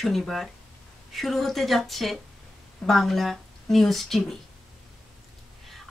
শনিবার শুরু হতে যাচ্ছে বাংলা নিউজ টিভি।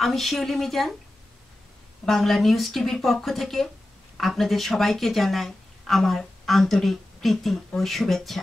আমি শিউলি মিজান, বাংলা নিউজ টিভির পক্ষ থেকে আপনাদের সবাইকে জানাই আমার আন্তরিক প্রীতি ও শুভেচ্ছা।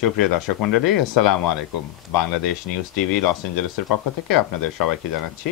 সুপ্রিয় দর্শক মণ্ডলী, আসসালামু আলাইকুম। বাংলাদেশ নিউজ টিভি লস অ্যাঞ্জেলেসের পক্ষ থেকে আপনাদের সবাইকে জানাচ্ছি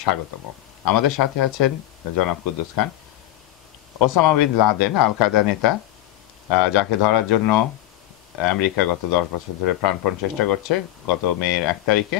স্বাগতম। আমাদের সাথে আছেন জনাব কুদ্দুস খান, ওসামা বিন লাদেন আল কায়দা নেতা, যাকে ধরার জন্য আমেরিকা গত 10 বছর ধরে প্রাণপণ চেষ্টা করছে। গত মের 1 তারিখে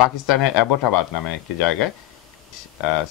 পাকিস্তানের অ্যাবোটাবাদ নামে একটি জায়গায়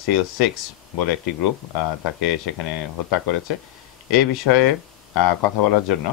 সিল 6 বলে একটি গ্রুপ তাকে সেখানে হত্যা করেছে। এই বিষয়ে কথা বলার জন্য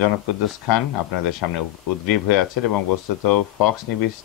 জনাব কুদ্দুস খান আপনাদের সামনে উদ্গ্রীব হয়ে আছেন এবং বস্তুত ফক্স নিউজ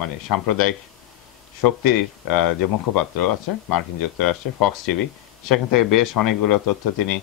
মানে সাম্প্রদায়িক শক্তির যে মুখপাত্র আছে মার্কিন যুক্তরাষ্ট্রে ফক্স টিভি, সেখান থেকে বেশ অনেকগুলো তথ্য তিনি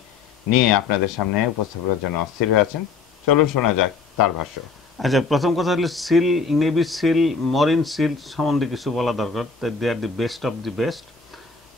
নিয়ে আপনাদের সামনে উপস্থাপনের জন্য অস্থির হয়ে আছেন। চলুন শোনা যাক তার ভাষ্য। আচ্ছা, প্রথম কথা হলো seal, navy seal, marine seal সম্বন্ধে কিছু বলা দরকার। They are the best of the best.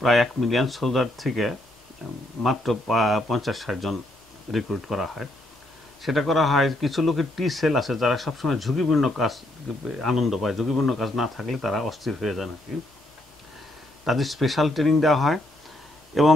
প্রায় 1 মিলিয়ন সোলজার থেকে মাত্র 50-60 জন রিক্রুট করা হয়। সেটা করা হয়, কিছু লোকের টি সেল আছে যারা সবসময় ঝুঁকিপূর্ণ কাজ আনন্দ পায়, ঝুঁকিপূর্ণ কাজ না থাকলে তারা অস্থির হয়ে যায় নাকি। তাদের স্পেশাল ট্রেনিং দেওয়া হয় এবং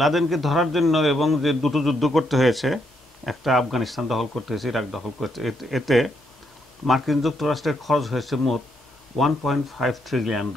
লাদেনকে ধরার জন্য এবং যে দুটো যুদ্ধ করতে হয়েছে, একটা আফগানিস্তান দখল করতে হয়েছে, ইরাক দখল করতে, এতে মার্কিন যুক্তরাষ্ট্রের খরচ হয়েছে মোট $1.5 ট্রিলিয়ন।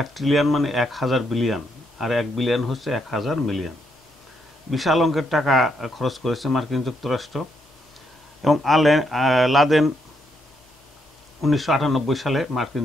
1 ট্রিলিয়ন মানে 1000 বিলিয়ন, আর 1 বিলিয়ন হচ্ছে 1000 মিলিয়ন। বিশাল অঙ্কের টাকা খরচ করেছে মার্কিন যুক্তরাষ্ট্র। এবং লাদেন 1998 সালে মার্কিন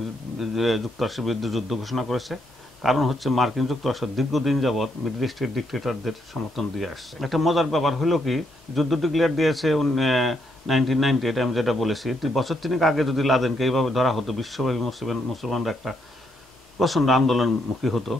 যুক্তরাষ্ট্রের বিরুদ্ধে যুদ্ধ ঘোষণা করেছে। কারণ হচ্ছে মার্কিন যুক্তরাষ্ট্র দীর্ঘদিন যাবৎ মিডল ইস্টের ডিক্টেটরদের সমর্থন দিয়ে আসছে। একটা মজার ব্যাপার হলো কি, যুদ্ধ ডিক্লেয়ার দিয়েছে 1998, আমি যেটা বলেছি, বছর 3 আগে যদি লাদেনকে এইভাবে ধরা হতো, বিশ্বব্যাপী মুসলমানরা একটা প্রচণ্ড আন্দোলনমুখী হতো।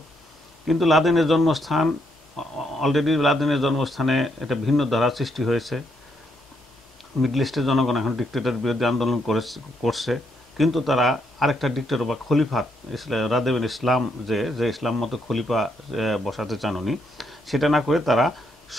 কিন্তু লাদেনের জন্মস্থান, অলরেডি লাদেনের জন্মস্থানে একটা ভিন্ন ধারা সৃষ্টি হয়েছে। মিডল ইস্টের জনগণ এখন ডিক্টেটরের বিরুদ্ধে আন্দোলন করছে, কিন্তু তারা আরেকটা ডিক্টেটর বা খলিফা রাদেবেন ইসলাম, যে ইসলাম মতো খলিফা বসাতে চান উনি, সেটা না করে তারা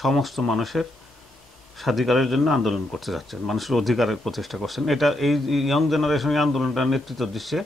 সমস্ত মানুষের স্বাধিকারের জন্য আন্দোলন করতে যাচ্ছেন, মানুষের অধিকারের প্রচেষ্টা করছেন। এটা এই ইয়ং জেনারেশনের আন্দোলনটার নেতৃত্ব দিচ্ছে।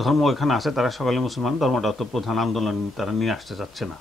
ধর্ম এখানে আছে, তারা সকালে মুসলমান, ধর্মটা তো প্রধান আন্দোলন তারা নিয়ে আসতে চাচ্ছে না।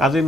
কাজে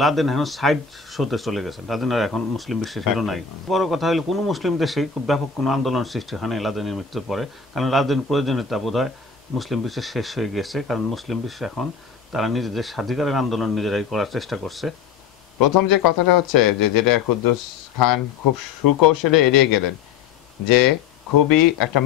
লাদেন এখন সাইড শোতে চলে গেছেন, লাদেনের এখন মুসলিম বিশ্বের হিরো নাই। বড় কথা হলো কোনো মুসলিম দেশেই খুব ব্যাপক কোনো আন্দোলন সৃষ্টি হয়নি লাদেনের মৃত্যুর পরে, কারণ লাদেন প্রয়োজনীয়তা বোধ হয় মুসলিম বিশ্বে শেষ হয়ে গেছে। কারণ মুসলিম বিশ্ব এখন তারা নিজেদের স্বাধিকারের আন্দোলন নিজেরাই করার চেষ্টা করছে। প্রথম যে কথাটা হচ্ছে যেটা কুদ্দুস খান খুব সুকৌশলে এড়িয়ে গেলেন, যে খুবই একটা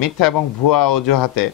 মিথ্যা এবং ভুয়া অজুহাতে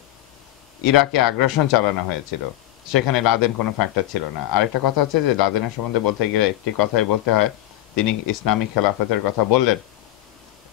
ইরাকে আগ্রাসন চালানো হয়েছিল, সেখানে লাদেন কোনো ফ্যাক্টর ছিল না। আরেকটা কথা হচ্ছে যে লাদেনের সম্বন্ধে বলতে গেলে একটি কথাই বলতে হয়, তিনি ইসলামী খেলাফতের কথা বললেন।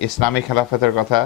ইসলামী খেলাফতের কথা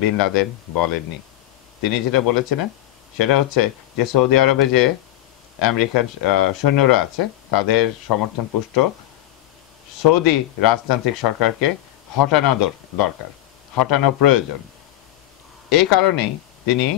বিন লাদেন বলেননি। তিনি যেটা বলেছিলেন সেটা হচ্ছে যে সৌদি আরবে যে আমেরিকান সৈন্যরা আছে তাদের সমর্থন পুষ্ট সৌদি রাজতান্ত্রিক সরকারকে হটানো প্রয়োজন। এই কারণেই তিনি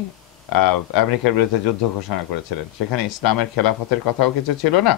আমেরিকার বিরুদ্ধে যুদ্ধ ঘোষণা করেছিলেন। সেখানে ইসলামের খেলাফতের কথাও কিছু ছিল না,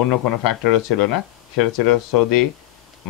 অন্য কোনো ফ্যাক্টরও ছিল না, সেটা ছিল সৌদি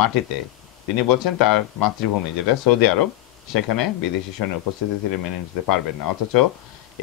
মাটিতে। তিনি বলছেন তার মাতৃভূমি যেটা সৌদি আরব, সেখানে বিদেশি সৈন্যের উপস্থিতি তিনি মেনে নিতে পারবেন না। অথচ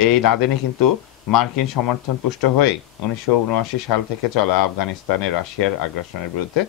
এই লাদেনই কিন্তু মার্কিন সমর্থন পুষ্ট হয়ে 1979 সাল থেকে চলা আফগানিস্তানে রাশিয়ার আগ্রাসনের বিরুদ্ধে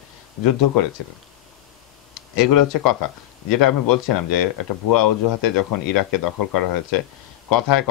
যুদ্ধ করেছিলেন। এগুলো হচ্ছে কথা, যেটা আমি বলছিলাম যে একটা ভুয়া অজুহাতে যখন ইরাকে দখল করা হয়েছে, কথায়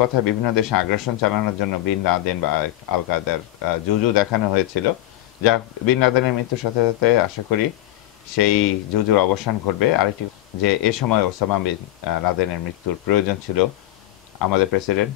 কথায় বিভিন্ন দেশে আগ্রাসন চালানোর জন্য বিন লাদেন বা আল কায়দার জুজু দেখানো হয়েছিল। যা বিন লাদেনের মৃত্যুর সাথে সাথে আশা করি সেই জুজুর অবসান ঘটবে। আরেকটি যে এ সময় ওসামা বিন লাদেনের মৃত্যুর প্রয়োজন ছিল আমাদের প্রেসিডেন্ট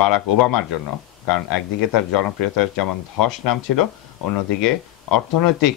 বারাক ওবামার জন্য, কারণ একদিকে তার জনপ্রিয়তার যেমন ধস নামছিল, অন্যদিকে অর্থনৈতিক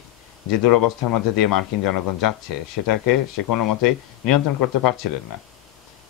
যে দুরবস্থার মধ্যে দিয়ে মার্কিন জনগণ যাচ্ছে সেটাকে সে কোনো মতেই নিয়ন্ত্রণ করতে পারছিলেন না।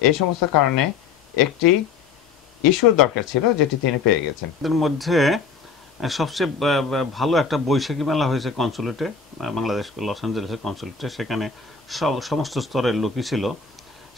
এই সমস্ত কারণে একটি ইস্যুর দরকার ছিল, যেটি তিনি পেয়ে গেছেন। এর মধ্যে সবচেয়ে ভালো একটা বৈশাখী মেলা হয়েছে কনসুলেটে, বাংলাদেশ লস অ্যাঞ্জেলেসের কনসুলেটে। সেখানে সমস্ত স্তরের লোকই ছিল।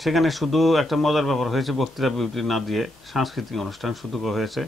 সেখানে শুধু একটা মজার ব্যাপার হয়েছে, বক্তৃতা বিবৃতি না দিয়ে সাংস্কৃতিক অনুষ্ঠান শুধু হয়েছে।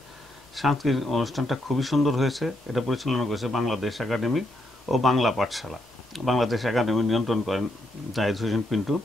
সাংস্কৃতিক অনুষ্ঠানটা খুবই সুন্দর হয়েছে। এটা পরিচালনা করেছে বাংলাদেশ একাডেমি ও বাংলা পাঠশালা। বাংলাদেশ একাডেমি নিয়ন্ত্রণ করেন জাহিদ হোসেন পিন্টু,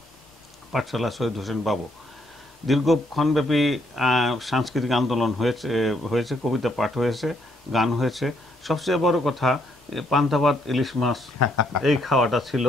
পাঠশালা শহীদ হোসেন বাবু। দীর্ঘক্ষণব্যাপী সাংস্কৃতিক আন্দোলন হয়েছে, কবিতা পাঠ হয়েছে, গান হয়েছে। সবচেয়ে বড় কথা পান্তা ভাত ইলিশ মাছ এই খাওয়াটা ছিল,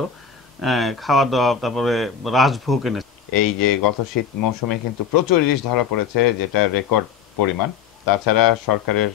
খাওয়া দাওয়া, তারপরে রাজভোগ এনে। এই যে গত শীত মৌসুমে কিন্তু প্রচুর ইলিশ ধরা পড়েছে, যেটা রেকর্ড পরিমাণ। তাছাড়া সরকারের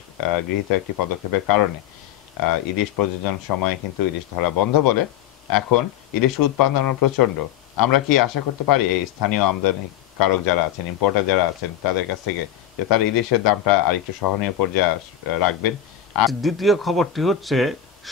গৃহীত একটি পদক্ষেপের কারণে ইলিশ প্রযোজন সময়ে কিন্তু ইলিশ ধরা বন্ধ বলে এখন ইলিশ উৎপাদনও প্রচণ্ড। আমরা কি আশা করতে পারি এই স্থানীয় আমদানি কারক যারা আছেন, ইম্পোর্টার যারা আছেন, তাদের কাছ থেকে যে তারা ইলিশের দামটা আরেকটু সহনীয় পর্যায়ে রাখবেন? দ্বিতীয় খবরটি হচ্ছে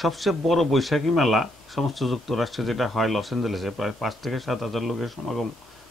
সবচেয়ে বড় বৈশাখী মেলা সমস্ত যুক্তরাষ্ট্রে যেটা হয় লস অ্যাঞ্জেলেসে, প্রায় 5 থেকে 7 হাজার লোকের সমাগম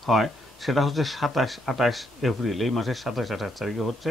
হয়, সেটা হচ্ছে 27-28 এপ্রিল, এই মাসের 27-28 তারিখে হচ্ছে।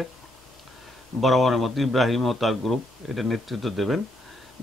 বরাবরের মতো ইব্রাহিম ও তার গ্রুপ এটা নেতৃত্ব দেবেন।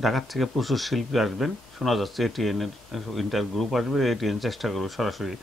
ঢাকার থেকে প্রচুর শিল্পী আসবেন, শোনা যাচ্ছে এটিএনের ইন্টার গ্রুপ আসবে। এটিএন চেষ্টা করবে সরাসরি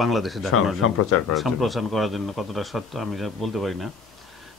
বাংলাদেশে দেখানোর সম্প্রচার করার জন্য, কতটা সত্য আমি বলতে পারি না।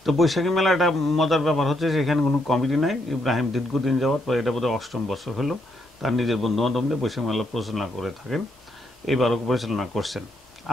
তো বৈশাখী মেলা একটা মজার ব্যাপার হচ্ছে সেখানে কোনো কমিটি নাই। ইব্রাহিম দীর্ঘদিন যাওয়ার পর, এটা বোধহয় 8ম বছর হলো, তার নিজের বন্ধু বান্ধব নিয়ে বৈশাখী মেলা পরিচালনা করে থাকেন, এইবারও পরিচালনা করছেন।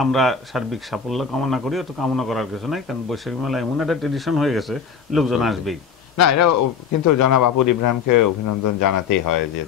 আমরা সার্বিক সাফল্য কামনা করি, তো কামনা করার কিছু নাই, কারণ বৈশাখী মেলা এমন একটা ট্রেডিশন হয়ে গেছে, লোকজন আসবেই। না, এটা কিন্তু জনাব আবুল ইব্রাহিমকে অভিনন্দন জানাতেই হয় যে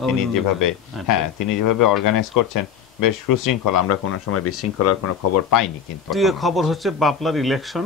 তিনি যেভাবে অর্গানাইজ করছেন, বেশ সুশৃঙ্খল। আমরা কোনো সময় বিশৃঙ্খলার কোনো খবর পাইনি। কিন্তু খবর হচ্ছে বাপলার ইলেকশন,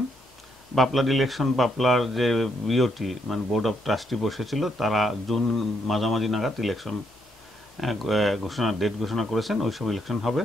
বাপলার যে বিওটি মানে বোর্ড অফ ট্রাস্টি বসেছিল, তারা জুন মাঝামাঝি নাগাদ ইলেকশন ডেট ঘোষণা করেছেন, ওই সময় ইলেকশন হবে।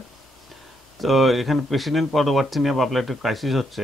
তো এখানে প্রেসিডেন্ট পদপ্রার্থী নিয়ে বাপলা একটু ক্রাইসিস হচ্ছে,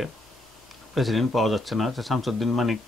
প্রেসিডেন্ট পাওয়া যাচ্ছে না। শামসুদ্দিন মানিক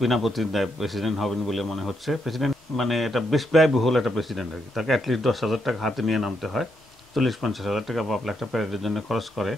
বিনা প্রতিদ্বন্দ্বিতায় প্রেসিডেন্ট হবেন বলে মনে হচ্ছে। প্রেসিডেন্ট মানে এটা বেশ ব্যয়বহুল একটা প্রেসিডেন্ট আর কি, তাকে অ্যাটলিস্ট 10,000 টাকা হাতে নিয়ে নামতে হয়। 40-50 হাজার টাকা বাপলা একটা প্যারেডের জন্য খরচ করে।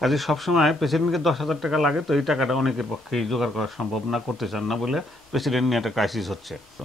কাজে সবসময় প্রেসিডেন্টকে 10,000 টাকা লাগে, তো এই টাকাটা অনেকের পক্ষেই জোগাড় করা সম্ভব না, করতে চান না বলে প্রেসিডেন্ট নিয়ে একটা ক্রাইসিস হচ্ছে। তো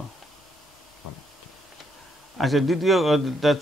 আচ্ছা,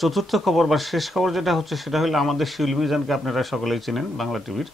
চতুর্থ খবর বা শেষ খবর যেটা হচ্ছে সেটা হলো আমাদের শিউলি মিজানকে আপনারা সকলেই চেনেন, বাংলা টিভির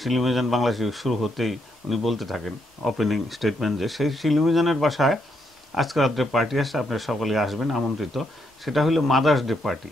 শিউলি মিজান। বাংলা টিভি শুরু হতেই উনি বলতে থাকেন ওপেনিং স্টেটমেন্ট যে সেই শিউলি মিজানের বাসায় আজকে রাত্রে পার্টি আসছে, আপনারা সকলে আসবেন, আমন্ত্রিত। সেটা হলো মাদার্স ডে পার্টি।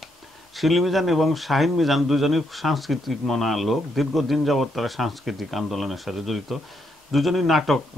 শিউলি মিজান এবং শাহিন মিজান দুজনই সাংস্কৃতিক মনা লোক, দীর্ঘদিন যাবৎ তারা সাংস্কৃতিক আন্দোলনের সাথে জড়িত। দুজনই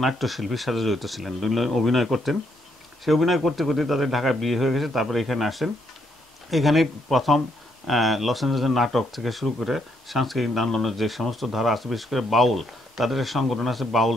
নাট্যশিল্পীর সাথে জড়িত ছিলেন, অভিনয় করতেন। সে অভিনয় করতে করতে তাদের ঢাকায় বিয়ে হয়ে গেছে, তারপরে এখানে আসেন। এখানে প্রথম লস অ্যাঞ্জেলেসের নাটক থেকে শুরু করে সাংস্কৃতিক আন্দোলনের যে সমস্ত ধারা আছে, বিশেষ করে বাউল, তাদের সংগঠন আছে বাউল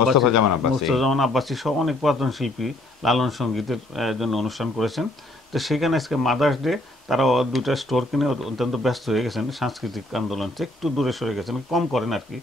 মোস্তফাজ্জামান আব্বাসী সহ অনেক পুরাতন শিল্পী লালন সঙ্গীতের জন্য অনুষ্ঠান করেছেন। তো সেখানে আজকে মাদার্স ডে, তারা 2টা স্টোর কিনে অত্যন্ত ব্যস্ত হয়ে গেছেন, সাংস্কৃতিক আন্দোলন থেকে একটু দূরে সরে গেছেন, কম করেন আর কি।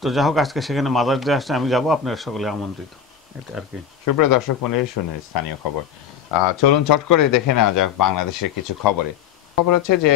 তো যাই হোক, আজকে সেখানে মাদার্স ডে আসছে, আমি যাবো, আপনারা সকলে আমন্ত্রিত। এটা আর কি। সুপ্রিয় দর্শক মণ্ডলী, শুনে স্থানীয় খবর। চলুন চট করে দেখে নেওয়া যাক বাংলাদেশের কিছু খবর হচ্ছে যে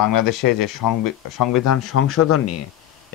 বাংলাদেশে যে সংবিধান সংশোধন নিয়ে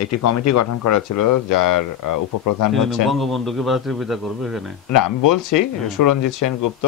একটি কমিটি গঠন করা ছিল, যার উপপ্রধান হচ্ছেন বঙ্গবন্ধুকে বাতিলবিদা করবে এখানে না, আমি বলছি সুরঞ্জিত সেনগুপ্ত।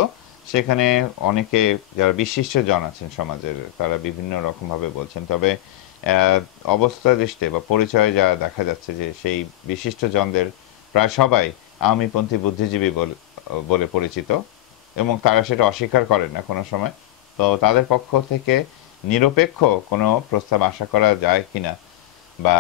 সেখানে অনেকে যারা বিশিষ্ট জন আছেন সমাজের, তারা বিভিন্ন রকম ভাবে বলছেন। তবে অবস্থা দৃষ্টে বা পরিচয়ে যা দেখা যাচ্ছে যে সেই বিশিষ্ট জনদের প্রায় সবাই আওয়ামীপন্থী বুদ্ধিজীবী বলে পরিচিত, এবং তারা সেটা অস্বীকার করেন না কোনো সময়। তো তাদের পক্ষ থেকে নিরপেক্ষ কোনো প্রস্তাব আশা করা যায় কিনা, বা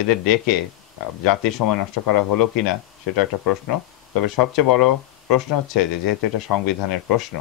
এদের ডেকে জাতির সময় নষ্ট করা হলো কিনা, সেটা একটা প্রশ্ন। তবে সবচেয়ে বড় প্রশ্ন হচ্ছে যে যেহেতু এটা সংবিধানের প্রশ্ন,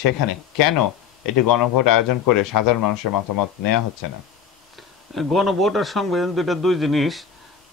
সেখানে কেন এটি গণভোট আয়োজন করে সাধারণ মানুষের মতামত নেওয়া হচ্ছে না? গণভোট আর সংবিধান দুই জিনিস।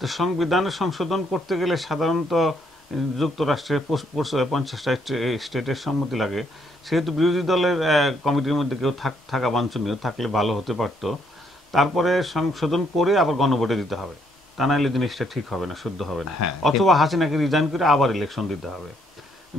তো সংবিধান সংশোধন করতে গেলে সাধারণত যুক্তরাষ্ট্রের 50টা স্টেটের সম্মতি লাগে। সেহেতু বিরোধী দলের কমিটির মধ্যে কেউ থাকা বাঞ্ছনীয়, থাকলে ভালো হতে পারত। তারপরে সংশোধন করে আবার গণভোটে দিতে হবে, তা নাহলে জিনিসটা ঠিক হবে না, শুদ্ধ হবে না। অথবা হাসিনাকে রিজাইন করে আবার ইলেকশন দিতে হবে।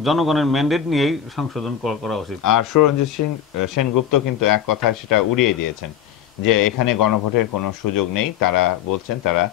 জনগণের ম্যান্ডেট নিয়েই সংশোধন করা উচিত। আর সুরঞ্জিত সেনগুপ্ত কিন্তু এক কথায় সেটা উড়িয়ে দিয়েছেন যে এখানে গণভোটের কোনো সুযোগ নেই। তারা বলছেন তারা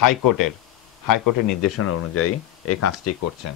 হাইকোর্টের নির্দেশনা অনুযায়ী এই কাজটি করছেন।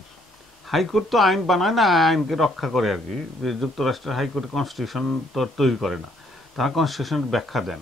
হাইকোর্ট তো আইন বানায় না, আইনকে রক্ষা করে আর কি। যুক্তরাষ্ট্রের হাইকোর্ট কনস্টিটিউশন তো তৈরি করে না, তারা কনস্টিটিউশনের ব্যাখ্যা দেন।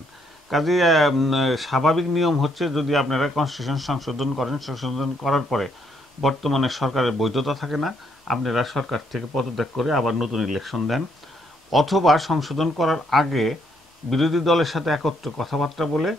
কাজে স্বাভাবিক নিয়ম হচ্ছে যদি আপনারা কনস্টিটিউশন সংশোধন করেন, সংশোধন করার পরে বর্তমানে সরকারের বৈধতা থাকে না, আপনারা সরকার থেকে পদত্যাগ করে আবার নতুন ইলেকশন দেন, অথবা সংশোধন করার আগে বিরোধী দলের সাথে একত্র কথাবার্তা বলে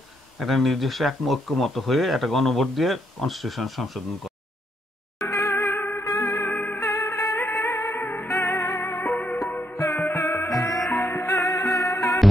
একটা নির্দিষ্ট ঐক্যমত হয়ে একটা গণভোট দিয়ে কনস্টিটিউশন সংশোধন করে।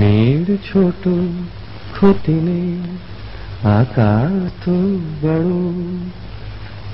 নীড় ছোট ক্ষতি নেই, আকাশ তো বড়।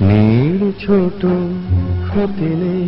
নীড় ছোট ক্ষতি নেই,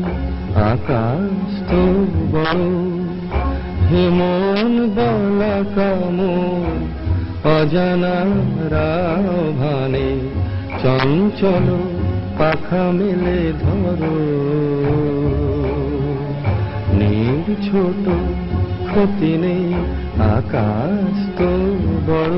আকাশ তো বড়। হেমন বলা কামন অজানারা ভানে, চঞ্চল পাখা মেলে ধরো। নীড় ছোট ক্ষতি নেই, আকাশ তো বড়।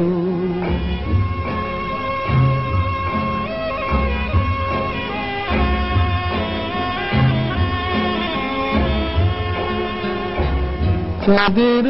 চাঁদের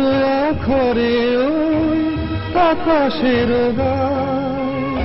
আখরে ওই আকাশের গায়,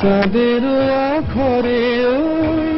চাঁদের আখরে ওই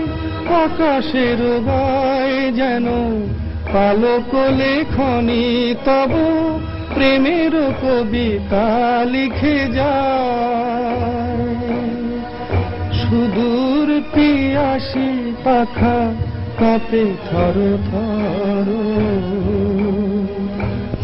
আকাশের গায়, যেন পালক লেখনি তব প্রেমের কবিতা লিখে যায়। সুদূর পিয়াসী পাখা কাঁপে থর থর।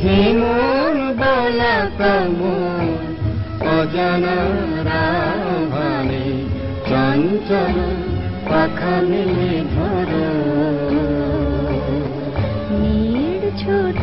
হেমন বলা কামন অজানারা ভানে, চঞ্চল পাখা মেলে ধরো। নীড় ছোট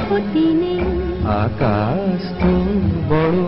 ক্ষতি নেই, আকাশ তো বড়।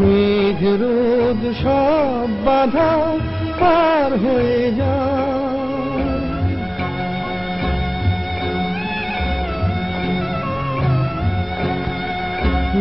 মেঘ রোদ সব বাধা পার হয়ে যায়,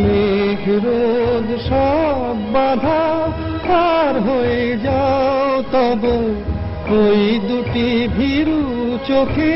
মেঘ রোদ সব বাধা পার হয়ে যাও। তব ওই দুটি ভীরু চোখে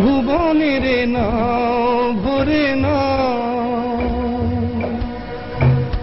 ভুবনের নাও ভরে নাও।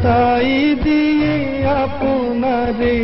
তাই দিয়ে আপনারে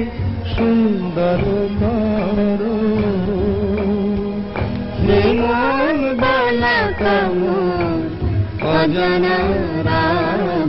সুন্দর করো। হেমন বলা কামন অজানারা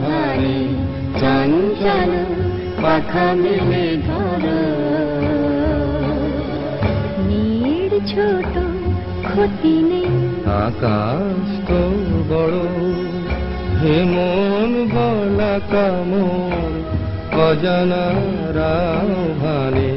ভানে, চঞ্চল পাখা মেলে ধরো। নীড় ছোট ক্ষতি নেই, আকাশ তো বড়। হেমন বলা কামন অজানারা ভানে,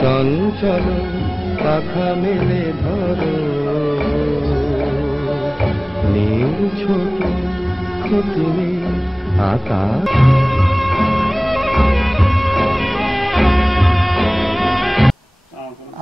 চঞ্চল পাখা মেলে ধরো। নীড় ছোট ক্ষতি নেই, আকাশ।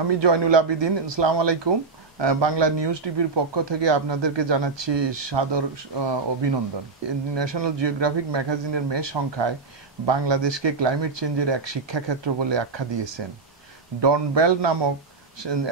আমি জয়নুল আবিদিন, আসসালামু আলাইকুম। বাংলা নিউজ টিভির পক্ষ থেকে আপনাদেরকে জানাচ্ছি সাদর অভিনন্দন। ন্যাশনাল জিওগ্রাফিক ম্যাগাজিনের মে সংখ্যায় বাংলাদেশকে ক্লাইমেট চেঞ্জের এক শিক্ষাক্ষেত্র বলে আখ্যা দিয়েছেন ডন বেল নামক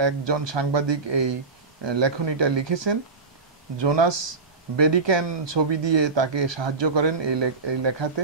একজন সাংবাদিক। এই লেখনীটা লিখেছেন। জোনাস বেডিক্যান ছবি দিয়ে তাকে সাহায্য করেন এই লেখাতে।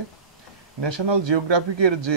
ন্যাশনাল জিওগ্রাফিকের যে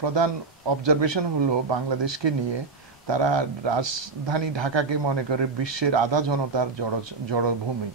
প্রধান অবজারভেশন হলো বাংলাদেশকে নিয়ে, তারা রাজধানী ঢাকাকে মনে করে বিশ্বের আধা জনতার জড়ভূমি।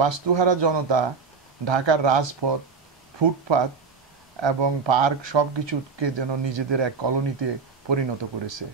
বাস্তুহারা জনতা ঢাকার রাজপথ, ফুটপাত এবং পার্ক সবকিছুকে যেন নিজেদের এক কলোনিতে পরিণত করেছে।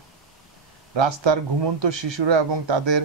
রাস্তার ঘুমন্ত শিশুরা এবং তাদের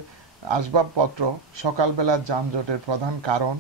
আসবাবপত্র সকালবেলার যানজটের প্রধান কারণ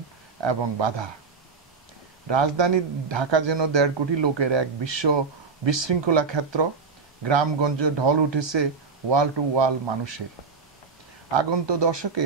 এবং বাধা। রাজধানী ঢাকা যেন 1.5 কোটি লোকের এক বিশৃঙ্খলা ক্ষেত্র। গ্রামগঞ্জে ঢল উঠেছে ওয়াল টু ওয়াল মানুষের। আগন্ত দশকে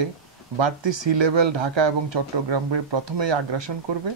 বাড়তি সি লেভেল ঢাকা এবং চট্টগ্রামে প্রথমেই আগ্রাসন করবে,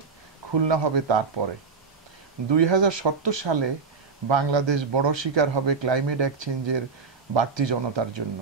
খুলনা হবে তারপরে। 2070 সালে বাংলাদেশ বড় শিকার হবে ক্লাইমেট এক্সচেঞ্জের বাড়তি জনতার জন্য।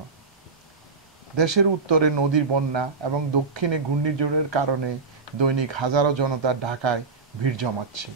দেশের উত্তরে নদীর বন্যা এবং দক্ষিণে ঘূর্ণিঝড়ের কারণে দৈনিক হাজারো জনতা ঢাকায় ভিড় জমাচ্ছে।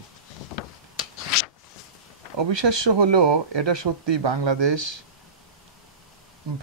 অবিশ্বাস্য হলেও এটা সত্যি, বাংলাদেশ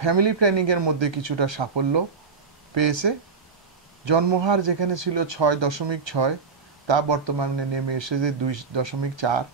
ফ্যামিলি প্ল্যানিংয়ের মধ্যে কিছুটা সাফল্য পেয়েছে। জন্মহার যেখানে ছিল 6.6 তা বর্তমানে নেমে এসেছে 2.4,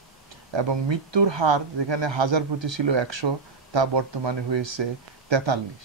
এবং মৃত্যুর হার যেখানে 1000 প্রতি ছিল 100 তা বর্তমানে হয়েছে 43।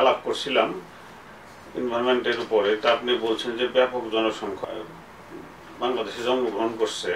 আলাপ করছিলাম এনভায়রনমেন্টের উপরে, তা আপনি বলছেন যে ব্যাপক জনসংখ্যা বাংলাদেশে জন্মগ্রহণ করছে,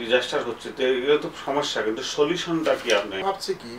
ডিজাস্টার হচ্ছে, তো এগুলো তো সমস্যা, কিন্তু সলিউশনটা কি? আপনি ভাবছি কি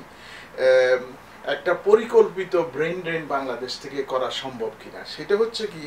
একটা পরিকল্পিত ব্রেন ড্রেন বাংলাদেশ থেকে করা সম্ভব কিনা। সেটা হচ্ছে কি,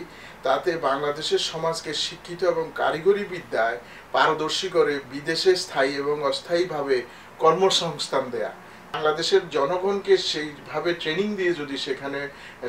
তাতে বাংলাদেশের সমাজকে শিক্ষিত এবং কারিগরি বিদ্যায় পারদর্শী করে বিদেশে স্থায়ী এবং অস্থায়ীভাবে কর্মসংস্থান দেয়া। বাংলাদেশের জনগণকে সেইভাবে ট্রেনিং দিয়ে যদি সেখানে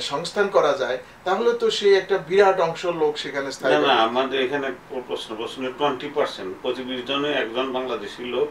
সংস্থান করা যায়, তাহলে তো সেই একটা বিরাট অংশ লোক সেখানে স্থায়ী। না, আমাদের এখানে প্রশ্ন 20% 25 জনে একজন বাংলাদেশি লোক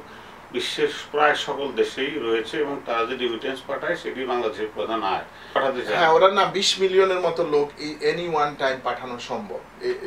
বিশ্বের প্রায় সকল দেশেই রয়েছে, এবং তারা যে রিমিটেন্স পাঠায় সেটি বাংলাদেশের প্রধান আয় পাঠাতে চায়। হ্যাঁ, ওরা না 20 মিলিয়নের মতো লোক এনি ওয়ান টাইম পাঠানো সম্ভব,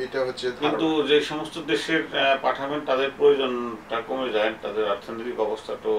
এটা হচ্ছে। কিন্তু যে সমস্ত দেশের পাঠাবেন তাদের প্রয়োজনটা কমে যায়, তাদের অর্থনৈতিক অবস্থাটাও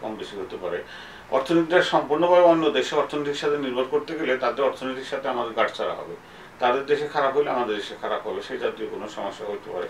কম বেশি হতে পারে। অর্থনীতিটা সম্পূর্ণভাবে অন্য দেশে অর্থনীতির সাথে নির্ভর করতে গেলে তাদের অর্থনীতির সাথে আমাদের গাঁটছাড়া হবে, তাদের দেশে খারাপ হলে আমাদের দেশে খারাপ হবে, সেই জাতীয় কোনো সমস্যা হতে পারে।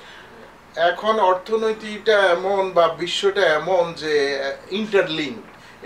এখন অর্থনীতিটা এমন বা বিশ্বটা এমন যে ইন্টারলিঙ্ক,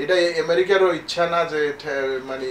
এটা আমেরিকারও ইচ্ছা না যে মানে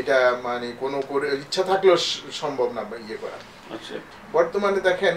এটা মানে কোনো করে ইচ্ছা থাকলেও সম্ভব না ইয়ে করা। আচ্ছা, বর্তমানে দেখেন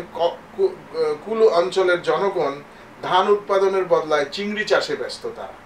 কুল অঞ্চলের জনগণ ধান উৎপাদনের বদলায় চিংড়ি চাষে ব্যস্ত তারা।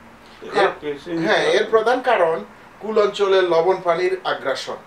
হ্যাঁ, এর প্রধান কারণ কুল অঞ্চলের লবণ পানির আগ্রাসন।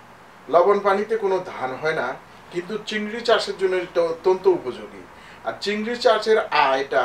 লবণ পানিতে কোনো ধান হয় না, কিন্তু চিংড়ি চাষের জন্য এটা অত্যন্ত উপযোগী। আর চিংড়ি চাষের আয়টা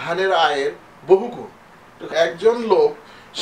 ধানের আয়ের বহুগুণ। একজন লোক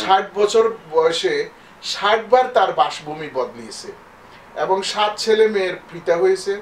60 বছর বয়সে 60 বার তার বাসভূমি বদলিয়েছে এবং 7 ছেলে মেয়ের পিতা হয়েছে।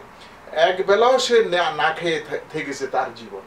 এক বেলাও সে না খেয়ে থেকেছে তার জীবন।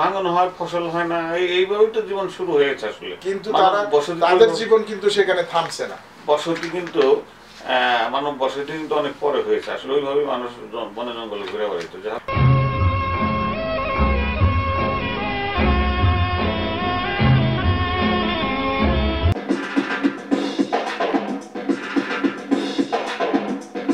ভাঙানো হয়, ফসল হয় না, এইভাবেই তো জীবন শুরু হয়েছে আসলে। কিন্তু তাদের জীবন কিন্তু সেখানে থামছে না। বসতি কিন্তু মানব বসতি কিন্তু অনেক পরে হয়েছে আসলে, ওইভাবেই মানুষ বনে জঙ্গলে ঘুরে বেড়াইতো।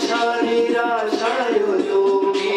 আশা নিরাশায় তুমি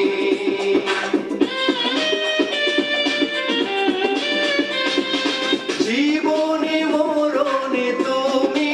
জীবনে মরণে তুমি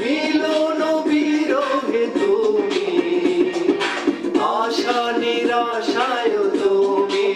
মিলন বিরহে তুমি আশা নিরাশায় তুমি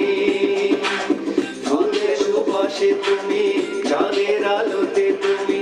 চলে সুপাশে তুমি চাঁদের আলোতে তুমি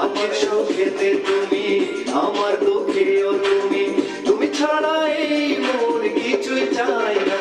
আজের সুখেতে তুমি আমার দুঃখেও তুমি তুমি ছাড়া এই মন কিছুই চাই না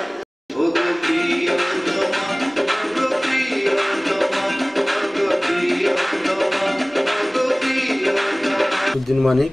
উদ্দিন মানিক,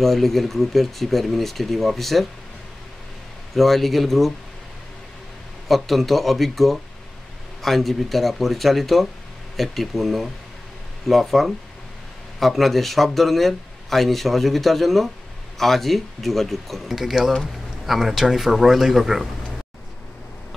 রয়্যাল লিগেল গ্রুপের chief administrative officer. Royal legal group অত্যন্ত অভিজ্ঞ আইনজীবীর দ্বারা পরিচালিত একটি পূর্ণ ল ফার্ম। আপনাদের সব ধরনের আইনি সহযোগিতার জন্য আজই যোগাযোগ করুন। I'm an attorney for Roy Legal Group.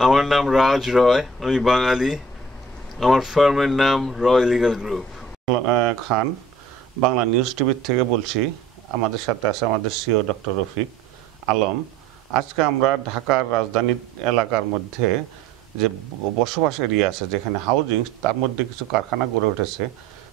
আমার নাম রাজ রয়, আমি বাঙালি। আমার ফার্মের নাম রয় লিগ্যাল গ্রুপ। খান, বাংলা নিউজ টিভির থেকে বলছি। আমাদের সাথে আছে আমাদের সিও ডক্টর রফিক আলম। আজকে আমরা ঢাকার রাজধানী এলাকার মধ্যে যে বসবাস এরিয়া আছে, যেখানে হাউজিং, তার মধ্যে কিছু কারখানা গড়ে উঠেছে।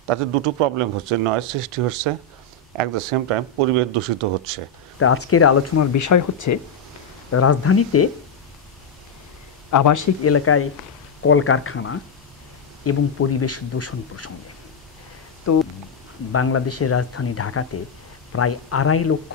তাতে দুটো প্রবলেম হচ্ছে, নয়েজ সৃষ্টি হচ্ছে, অ্যাট দ্য সেম টাইম পরিবেশ দূষিত হচ্ছে। তা আজকের আলোচনার বিষয় হচ্ছে রাজধানীতে আবাসিক এলাকায় কলকারখানা এবং পরিবেশ দূষণ প্রসঙ্গে। তো বাংলাদেশের রাজধানী ঢাকাতে প্রায় 2.5 লক্ষ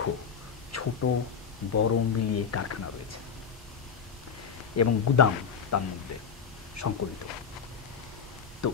ছোট বড় মিলিয়ে কারখানা রয়েছে এবং গুদাম তার মধ্যে সংকলিত। তো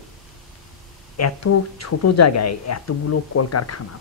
এত ছোট জায়গায় এতগুলো কলকারখানা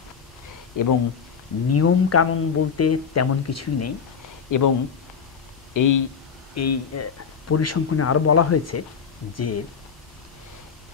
এবং নিয়ম কানুন বলতে তেমন কিছুই নেই। এবং এই এই পরিসংখ্যানে আরও বলা হয়েছে যে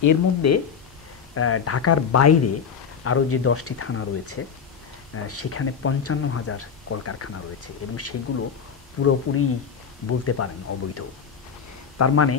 এর মধ্যে ঢাকার বাইরে আরও যে 10টি থানা রয়েছে সেখানে 55,000 কলকারখানা রয়েছে এবং সেগুলো পুরোপুরি বলতে পারেন অবৈধ। তার মানে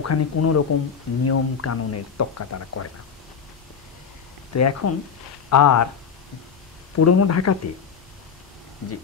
ওখানে কোনো রকম নিয়ম কানুনের তক্কা তারা করে না। তো এখন আর পুরনো ঢাকাতে যে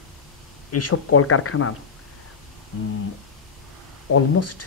এইসব কলকারখানার অলমোস্ট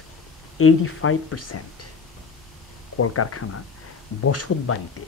85% কলকারখানা বসত বাড়িতে।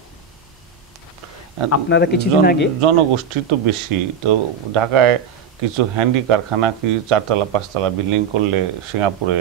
আপনারা কিছুদিন আগে জনগোষ্ঠী তো বেশি, তো ঢাকায় কিছু হ্যান্ডি কারখানা কি 4তলা 5তলা বিল্ডিং করলে সিঙ্গাপুরে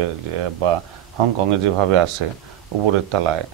বা হংকংয়ে যেভাবে আছে উপরের তলায়,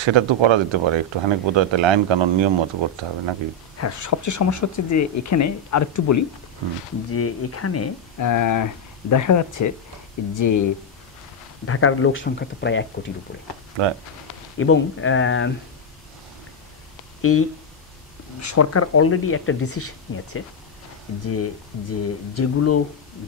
সেটা তো করা যেতে পারে একটু হানিক বোধহয়। তাহলে আইন কানুন নিয়ম মতো করতে হবে নাকি? হ্যাঁ, সবচেয়ে সমস্যা হচ্ছে যে এখানে আরেকটু বলি যে এখানে দেখা যাচ্ছে যে ঢাকার লোক সংখ্যা তো প্রায় 1 কোটির উপরে এবং এই সরকার অলরেডি একটা ডিসিশন নিয়েছে যে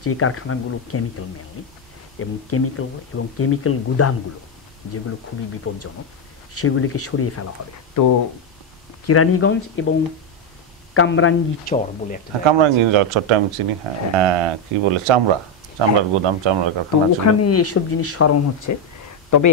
যে কারখানাগুলো কেমিক্যাল মেনলি এবং কেমিক্যাল গুদামগুলো যেগুলো খুবই বিপজ্জনক সেগুলিকে সরিয়ে ফেলা হবে। তো কেরানীগঞ্জ এবং কামরাঙ্গি চর বলে একটা, কামরাঙ্গি চরটা আমি চিনি। হ্যাঁ, কি বলে চামড়ার গুদাম, চামড়ার কারখানা, ওখানে এসব জিনিস সরানো হচ্ছে। তবে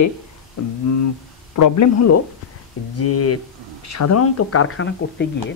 প্রবলেম হলো যে সাধারণত কারখানা করতে গিয়ে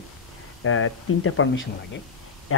3টা পারমিশন লাগে।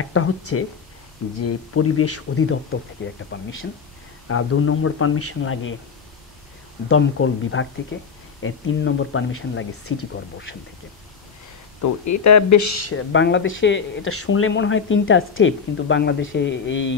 একটা হচ্ছে যে পরিবেশ অধিদপ্তর থেকে একটা পারমিশন, 2 নম্বর পারমিশন লাগে দমকল বিভাগ থেকে, 3 নম্বর পারমিশন লাগে সিটি কর্পোরেশন থেকে। তো এটা বেশ বাংলাদেশে এটা শুনলে মনে হয় 3টা স্টেপ, কিন্তু বাংলাদেশে এই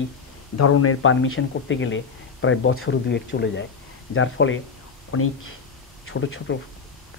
ধরনের পারমিশন করতে গেলে প্রায় বছর 2 চলে যায়, যার ফলে অনেক ছোট ছোট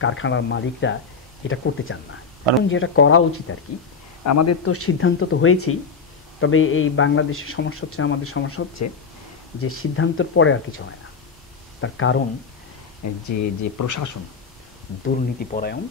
কারখানার মালিকরা এটা করতে চান না। কারণ যেটা করা উচিত আর কি, আমাদের তো সিদ্ধান্ত তো হয়েছেই, তবে এই বাংলাদেশের সমস্যা হচ্ছে, আমাদের সমস্যা হচ্ছে যে সিদ্ধান্তের পরে আর কিছু হয় না। তার কারণ যে প্রশাসন দুর্নীতিপরায়ণ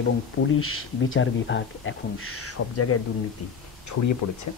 এবং পুলিশ বিচার বিভাগ এখন সব জায়গায় দুর্নীতি ছড়িয়ে পড়েছে,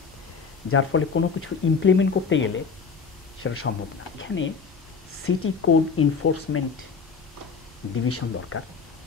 যার ফলে কোনো কিছু ইমপ্লিমেন্ট করতে গেলে সেটা সম্ভব না। এখানে সিটি কোড এনফোর্সমেন্ট ডিভিশন দরকার,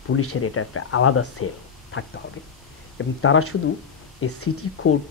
পুলিশের এটা একটা আলাদা সেল থাকতে হবে এবং তারা শুধু এই সিটি কোড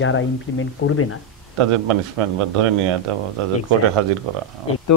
যারা ইমপ্লিমেন্ট করবে না তাদের পানিশমেন্ট বা ধরে নিয়ে তাদের কোর্টে হাজির করা। তো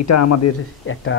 এটা আমাদের একটা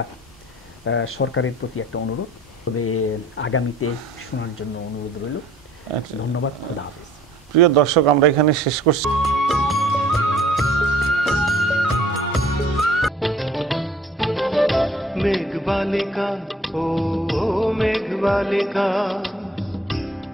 সরকারের প্রতি একটা অনুরোধ, তবে আগামীতে শোনার জন্য অনুরোধ রইল। ধন্যবাদ, খুদা হাফেজ। প্রিয় দর্শক, আমরা এখানে শেষ করছি। মেঘবালিকা ও মেঘবালিকা,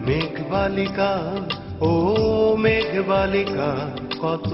মেঘবালিকা ও মেঘবালিকা, কত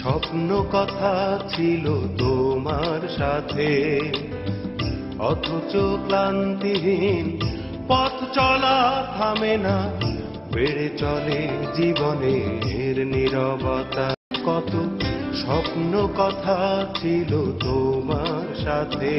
স্বপ্ন কথা ছিল তোমার সাথে, অথচ ক্লান্তিহীন পথ চলা থামে না, বেড়ে চলে জীবনের নীরবতা, কত স্বপ্ন কথা ছিল তোমার সাথে,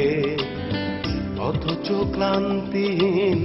অথচ ক্লান্তিহীন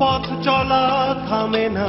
পথ চলা থামে না,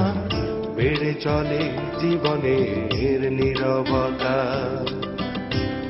বেড়ে চলে জীবনের নীরবতা।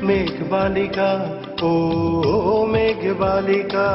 মেঘবালিকা ও মেঘবালিকা,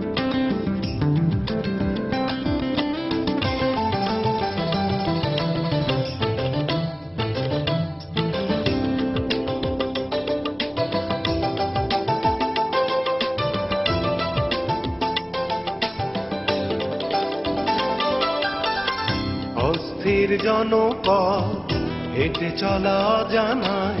অস্থির জনপদ হেঁটে চলা জানায়,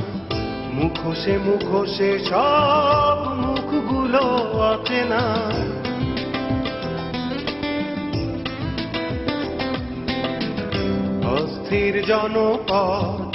মুখোশে মুখোশে সব মুখগুলো অচেনা, অস্থির জনপদ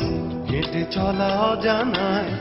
হেঁটে চলা জানায়,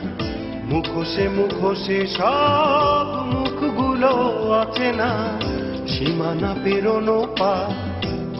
মুখোশে মুখোশে সব মুখগুলো অচেনা, সীমানা পেরোনো পা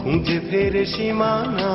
খুঁজে ফেরে সীমানা,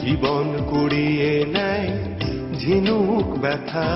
জীবন কুড়িয়ে নেয় ঝিনুক ব্যথা।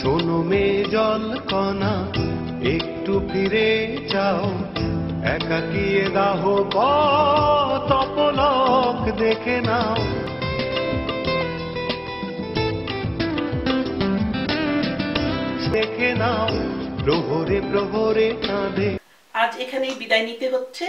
শোনো মেয়ে জল কণা, একটু ফিরে যাও, একাকিয়ে দাহ পথ পলক দেখে নাও, দেখে নাও প্রহরে প্রহরে কাঁধে। আজ এখানেই বিদায় নিতে হচ্ছে,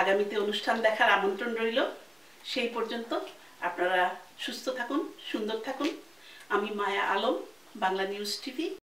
আগামীতে অনুষ্ঠান দেখার আমন্ত্রণ রইল। সেই পর্যন্ত আপনারা সুস্থ থাকুন, সুন্দর থাকুন। আমি মায়া আলম, বাংলা নিউজ টিভি।